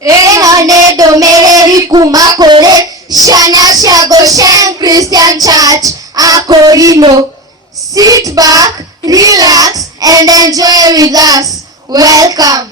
Ĩno nĩ ndũmĩrĩri kuma kũrĩ ciana cia Goshen Christian Church, Akurinu. Sit back, relax, and enjoy with us. Welcome.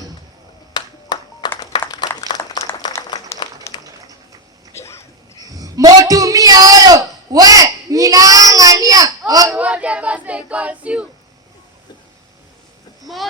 Motumia oyo, we, ninaangania, or whatever they call you.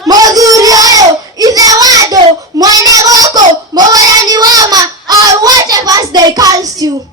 Modhuri oyo, ithe wado, mwene goko, mwarani wama, or whatever they call you.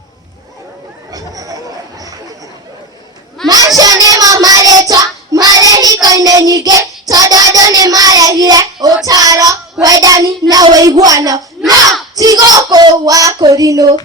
Macho nema mareta, marehiko ine nyige, tododo ne marehire, otaro, wedani na weiguano, na tigoko wa Akurinu.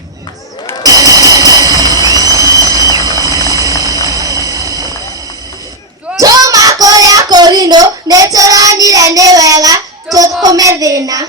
Toma kore Akurinu, neturonire ni wega, tukume thina.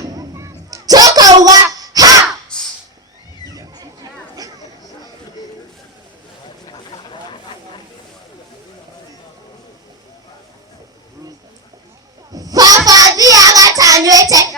Tukauga, ha!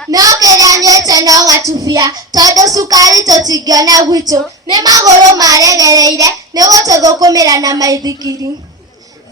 No kĩrĩa nyuĩte no gatubia tondũ cukari tũtingĩona gwitũ nĩ magũrũ maregereire nĩ gũtũthũkũmĩra na maithikiri.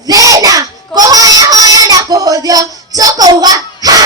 Thĩna kũhoya hoya na kũhũthio tũkauga ha.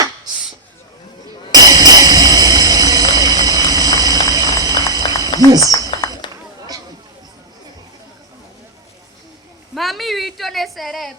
Yes. Mami witũ nĩ celeb.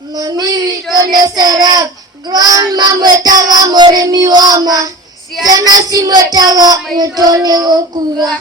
Mami witũ nĩ celeb. Grandma mwĩtaga mũrĩmi wa ma. Ciana cimwĩtaga mwĩtũ gũkuga.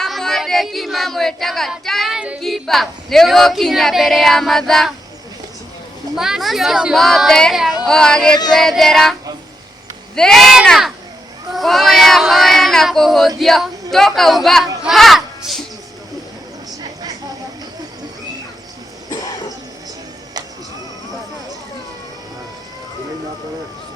Amwandĩki mamwĩtaga timekeeper nĩ gũkinya mbere ya mathaa. Macio mothe o agĩtwethera. Thĩna kũhoya hoya na kũhũthio tũkauga ha.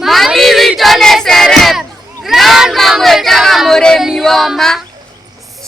Mami witũ nĩ celeb. Grandma mwĩtaga mũrĩmi wa ma.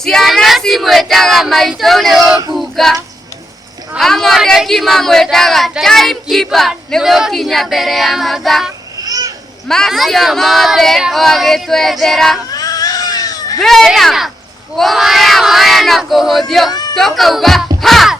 Ciana cimwĩtaga maitũ nĩ gũkunga. Amwandĩki mamwĩtaga timekeeper nĩ gũkinya mbere ya mathaa. Macio mothe o agĩtwethera. Thĩna kũhoya hoya na kũhũthio tũkauga ha.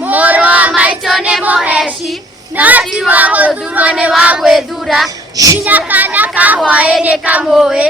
Mũrũ wa maitũ nĩ mũheci, no ti wa gũthurwo nĩ wa gwĩthura. Nginya kana ka hwaĩ-inĩ kamũĩ.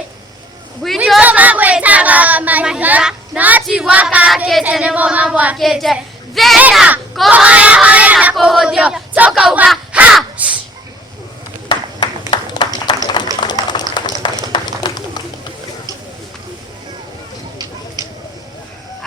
Gwitũ magwĩtaga mahiga, no ti gwaka akĩte nĩmo mamwakĩte. Thĩna kũhoya hoya na kũhũthio tũkauga ha.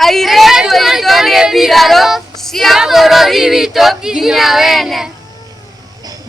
Airĩtu aitũ nĩ mbirarũ cia bũrũri witũ nginya wene.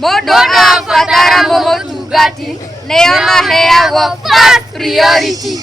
Mũndũ abatara mũmũtungati nĩo maheagwo first priority.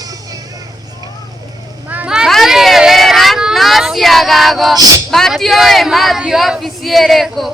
Marĩ wĩra no ciagago matiũĩ mathiĩ obici ĩrĩkũ.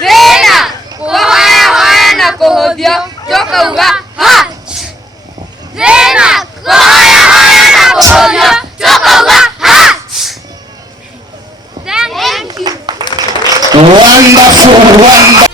Thĩna kũhoya hoya na kũhũthio tũkauga ha. Thĩna kũhoya hoya na kũhũthio tũkauga ha. Thank you. Wonderful, wonderful.